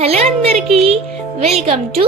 హలో అందరికీ, welcome to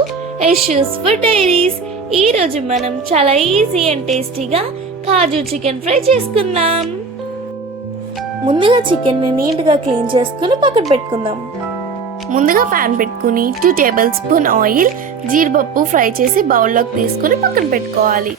Yashu's food diaries. ఈరోజు మనం చాలా ఈజీ అండ్ టేస్టీగా కాజు చికెన్ ఫ్రై చేసుకుందాం. ముందుగా చికెన్ని నీట్గా క్లీన్ చేసుకుని పక్కన పెట్టుకుందాం. ముందుగా ప్యాన్ పెట్టుకుని 2 టేబుల్ స్పూన్ ఆయిల్, జీడిపప్పు ఫ్రై చేసి బౌల్లోకి తీసుకుని పక్కన పెట్టుకోవాలి.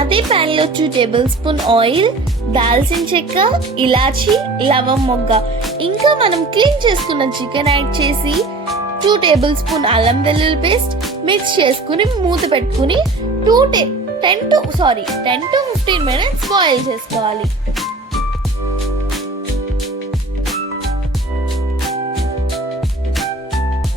అదే ప్యాన్ లో 2 టేబుల్ స్పూన్ ఆయిల్, దాల్చిన చెక్క, ఇలాచి, లవం మొగ్గ, ఇంకా మనం క్లీన్ చేసుకున్న చికెన్ యాడ్ చేసి 2 టేబుల్ స్పూన్ అల్లం వెల్లుల్లి పేస్ట్ మిక్స్ చేసుకుని మూత పెట్టుకుని 10 to 15 మినిట్స్ బాయిల్ చేసుకోవాలి.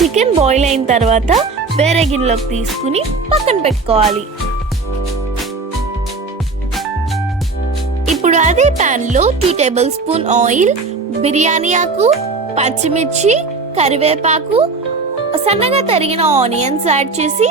చికెన్ బాయిల్ అయిన తర్వాత వేరే గిన్నెలోకి తీసుకుని పక్కన పెట్టుకోవాలి. ఇప్పుడు అదే ప్యాన్ లో 2 టేబుల్ స్పూన్ ఆయిల్, బిర్యానీ ఆకు, పచ్చిమిర్చి, కరివేపాకు, సన్నగా తరిగిన ఆనియన్స్ యాడ్ చేసి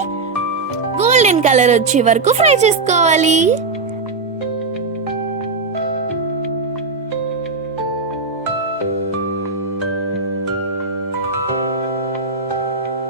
గోల్డెన్ కలర్ వచ్చే వరకు ఫ్రై చేసుకోవాలి.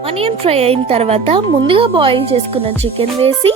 ఆనియన్ ఫ్రై అయిన తర్వాత ముందుగా బాయిల్ చేసుకున్న చికెన్ వేసి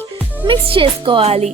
మిక్స్ చేసుకోవాలి.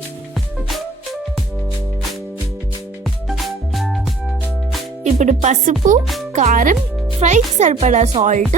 ఇప్పుడు పసుపు, కారం, ఫ్రైకి సరిపడా సాల్ట్,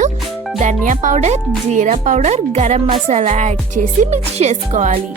ధనియా పౌడర్, జీరా పౌడర్, గరం మసాలా యాడ్ చేసి మిక్స్ చేసుకోవాలి.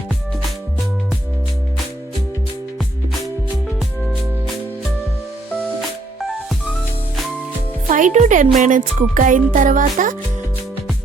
ఫైవ్ to 10 మినిట్స్ కుక్ అయిన తర్వాత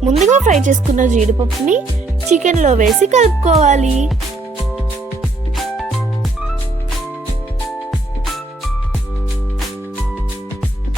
ముందుగా ఫ్రై చేసుకున్న జీడిపప్పుని చికెన్లో వేసి కలుపుకోవాలి.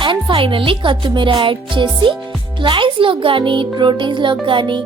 అండ్ ఫైనల్లీ కొత్తిమీర యాడ్ చేసి రైస్లో కానీ రోటీస్లో కానీ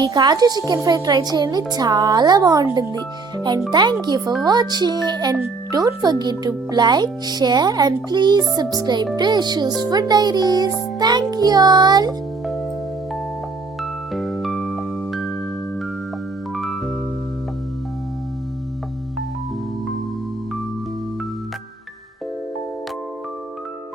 ఈ కాజు చికెన్ ఫ్రై ట్రై చేయండి, చాలా బాగుంటుంది. And thank you for watching. And don't forget to like, share and please subscribe to Yashu's food diaries. Thank you all.